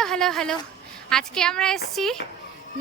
Hello hello hello আজকে আমরা এসেছি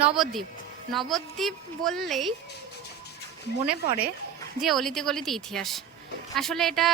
নবদ্বীপ। নবদ্বীপ বললেই মনে পড়ে যে অলিতে গলিতে ইতিহাস। আসলে এটা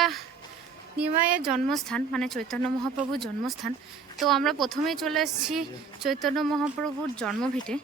নিমাইয়ের জন্মস্থান, মানে চৈতন্য মহাপ্রভুর জন্মস্থান। তো আমরা প্রথমেই চলে এসেছি চৈতন্য মহাপ্রভুর জন্মভিটে,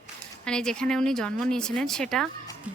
মানে যেখানে উনি জন্ম নিয়েছিলেন সেটা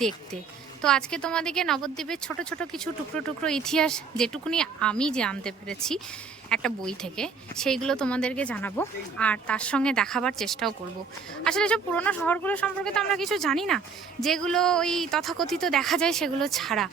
দেখতে। তো আজকে তোমাদেরকে নবদ্বীপের ছোট ছোট কিছু টুকরো টুকরো ইতিহাস, যেটুকুনি আমি জানতে পেরেছি একটা বই থেকে, সেইগুলো তোমাদেরকে জানাবো আর তার সঙ্গে দেখাবার চেষ্টাও করব। আসলে সব পুরোনো শহরগুলো সম্পর্কে তো আমরা কিছু জানি না, যেগুলো ওই তথাকথিত দেখা যায় সেগুলো ছাড়া।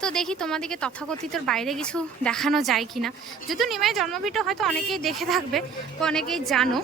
তো দেখি তোমাদেরকে তথাকথিতর বাইরে কিছু দেখানো যায় কি না। যদিও নিমাইয়ের জন্মভিটা হয়তো অনেকেই দেখে থাকবে বা অনেকেই জানো,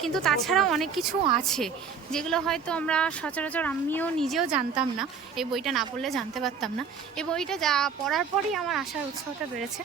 কিন্তু তাছাড়াও অনেক কিছু আছে যেগুলো হয়তো আমরা সচরাচর, আমিও নিজেও জানতাম না। এই বইটা না পড়লে জানতে পারতাম না। এই বইটা যা পড়ার পরই আমার আসার উৎসাহটা বেড়েছে।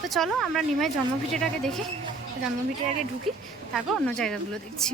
তো চলো আমরা নিমাইয়ের জন্মভিটাটাকে দেখি, জন্মভিটার আগে ঢুকি, তারপর অন্য জায়গাগুলো দেখছি।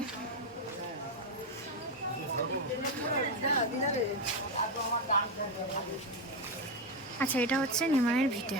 আচ্ছা, এটা হচ্ছে নিমাইয়ের ভিটে।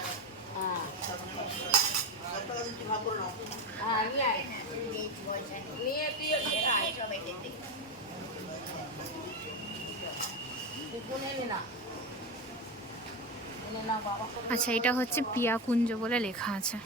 আচ্ছা, এটা হচ্ছে পিয়াকুঞ্জ বলে লেখা আছে।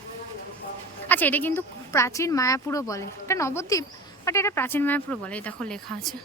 আচ্ছা, এটা কিন্তু প্রাচীন মায়াপুরও বলে। এটা নবদ্বীপ, বাট এটা প্রাচীন মায়াপুরও বলে, এই দেখো লেখা আছে।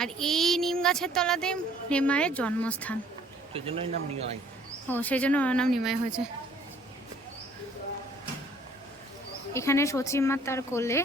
আর এই নিম গাছের তলাতে নিমাইয়ের জন্মস্থান, সেজন্যই নাম নিমাই। ও সেই জন্য ওর নাম নিমাই হয়েছে। এখানে সচিমাতার কোলে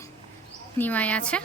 নিমাই আছে।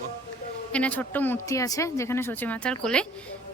এখানে ছোট্ট মূর্তি আছে যেখানে সচিমাতার কোলে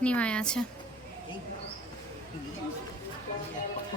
নিমাই আছে।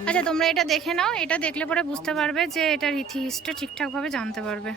আচ্ছা, তোমরা এটা দেখে নাও, এটা দেখলে পরে বুঝতে পারবে যে এটার ইতিহাসটা ঠিকঠাকভাবে জানতে পারবে।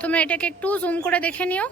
তোমরা এটাকে একটু জুম করে দেখে নিও,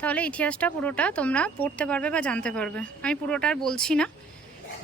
তাহলে ইতিহাসটা পুরোটা তোমরা পড়তে পারবে বা জানতে পারবে। আমি পুরোটা আর বলছি না,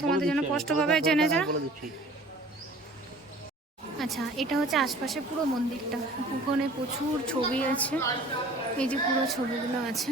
তোমাদের জন্য স্পষ্টভাবে জেনে যা। আচ্ছা, এটা হচ্ছে আশপাশে পুরো মন্দিরটা। ওখানে প্রচুর ছবি আছে, এই যে পুরো ছবিগুলো আছে।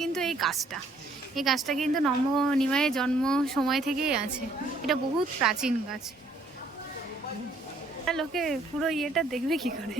কিন্তু এই গাছটা কিন্তু নিমাইয়ের জন্ম সময় থেকেই আছে। এটা বহুত প্রাচীন গাছ। লোকে পুরো ইয়েটা দেখবে কি করে?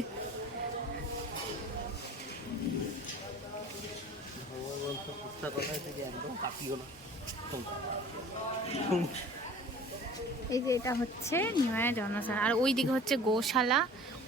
এই যে এটা হচ্ছে নিমাইয়ের জন্মস্থান। আর ওই দিকে হচ্ছে গোশালা,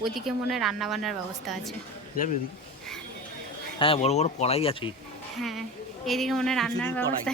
ওইদিকে মনে হয় রান্না বান্নার ব্যবস্থা আছে। হ্যাঁ, বড় বড় কড়াই আছে। হ্যাঁ, এইদিকে মনে হয় রান্নার ব্যবস্থা,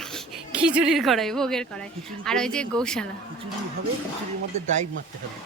খিচুড়ির কড়াই, ভোগের কড়াই। আর ওই যে গৌশালা, খিচুড়ির মধ্যে ডাইভ মারতে হবে।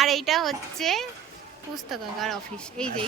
আর এইটা হচ্ছে পুস্তকাগার অফিস। এই যে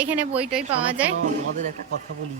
এখানে বই টই পাওয়া যায়। তোমাদের একটা কথা বলি,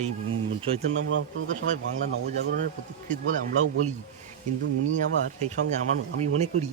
এই চৈতন্য মহাপ্রভুকে সবাই বাংলা নবজাগরণের প্রতীক্ষিত বলে আমরাও বলি, কিন্তু উনি আবার সেই সঙ্গে আমি মনে করি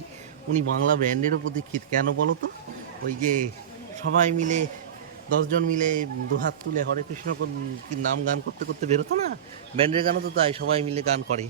উনি বাংলা ব্র্যান্ডেরও প্রতীক্ষিত। কেন বলো তো? ওই যে সবাই মিলে 10 জন মিলে দুহাত তুলে হরে কৃষ্ণ নাম গান করতে করতে বেরোতো না, ব্যান্ডের গানও তো তাই, সবাই মিলে গান করে।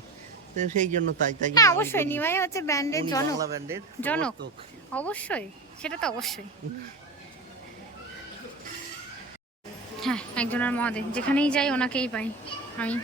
তো সেই জন্য তাই হ্যাঁ, অবশ্যই নিমাই হচ্ছে ব্যান্ডের জনক, বাংলা ব্যান্ডের জনক অবশ্যই, সেটা তো অবশ্যই। হ্যাঁ, একজনের মহাদেব, যেখানেই যাই ওনাকেই পাই আমি।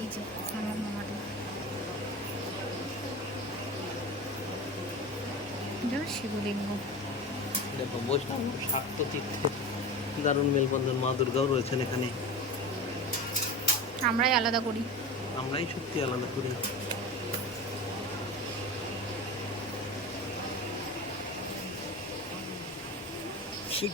এই যে আমার মহাদেব, এটা শিবলিঙ্গ। দেখো, বৈষ্ণব শাক্ত তীর্থের দারুণ মেলবন্ধন। মা দুর্গাও রয়েছেন এখানে। আমরাই আলাদা করি, আমরাই সত্যি আলাদা করি।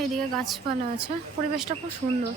এইদিকে গাছপালা আছে, পরিবেশটা খুব সুন্দর।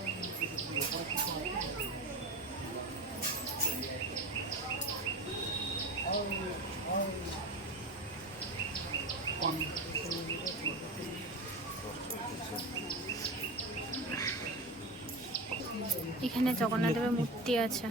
এখানে জগন্নাথ দেবের মূর্তি আছে।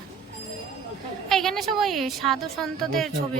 এখানে সবাই সাধু সন্তদের ছবি,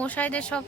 গোসাইদের সব,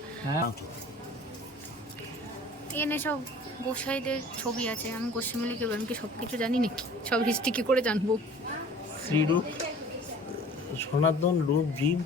এখানে সব গোসাইদের ছবি আছে। আমি গোস্বামী কেউ, আমি কি সব কিছু জানি নাকি? সব হিস্ট্রি কি করে জানবো? শ্রীরূপ, সনাতন রূপ জীব,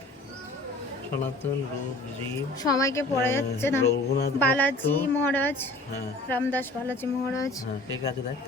সনাতন রূপ জীব সবাইকে পড়া যাচ্ছে না। রঘুনাথ বালাজি মহারাজ, হ্যাঁ, রামদাস বালাজি মহারাজ, হ্যাঁ, কে আছে দেখ।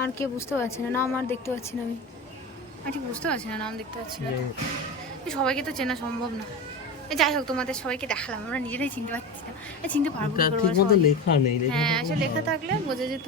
আর কে বুঝতে পারছি না, নাম আর দেখতে পাচ্ছি না আমি ঠিক বুঝতে পারছি না, নাম দেখতে পাচ্ছি না তো। এই সবাইকে তো চেনা সম্ভব না। যাই হোক, তোমাদের সবাইকে দেখালাম, আমরা নিজেরাই চিনতে পারছি না, চিনতে পারবো কি করে ঠিক মতো সবাই? লেখা নেই। হ্যাঁ, আসলে লেখা থাকলে বোঝা যেত,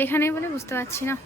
লেখা নেই বলে বুঝতে পারছি না।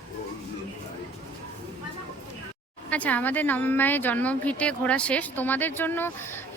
আচ্ছা, আমাদের মায়ের জন্মভিটে ঘোরা শেষ। তোমাদের জন্য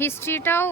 হিস্ট্রিটাও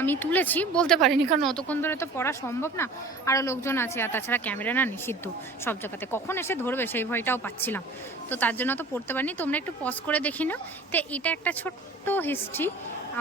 আমি তুলেছি, বলতে পারিনি কারণ অতক্ষণ ধরে তো পড়া সম্ভব না, আরও লোকজন আছে, আর তাছাড়া ক্যামেরা না নিষিদ্ধ সব জায়গাতে, কখন এসে ধরবে সেই ভয়টাও পাচ্ছিলাম, তো তার জন্য তো পড়তে পারিনি। তোমরা একটু পজ করে দেখে নাও। তো এটা একটা ছোট্ট হিস্ট্রি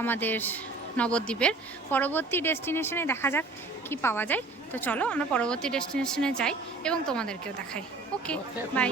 আমাদের নবদ্বীপের। পরবর্তী ডেস্টিনেশনে দেখা যাক কি পাওয়া যায়। তো চলো আমরা পরবর্তী ডেস্টিনেশনে যাই এবং তোমাদেরকেও দেখাই। ওকে, বাই।